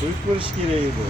Qo'yib ko'rish kerak edi.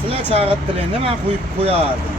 Sizlar chaqirtirganda men qo'yib qo'yardim.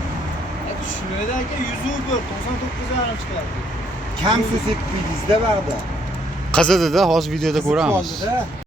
Tushunmaydi aka, 100 bir 99.5 chiqardi. Kam so'zib qo'ydingiz-da ba'da. Qizidi-da, hozir videoda ko'ramiz. Qoldi-da.